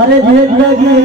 अरे जिंदगी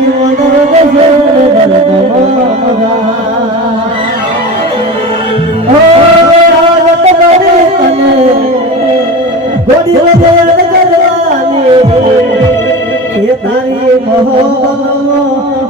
तारी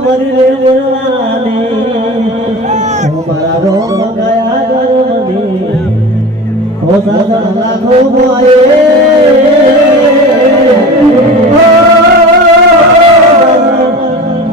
मरी रे बोलवानी हमारा रोम गया जन्मदी हो सदा लाखो मोए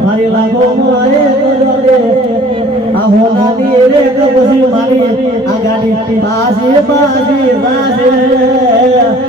मारी लाखो मोए रे आ होनानी रे कबसी मारी आ गाड़ी बासी बासी बासी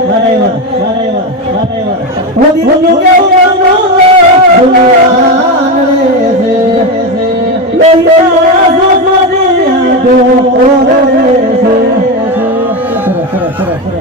बराबर वो दिन के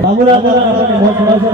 बाबूला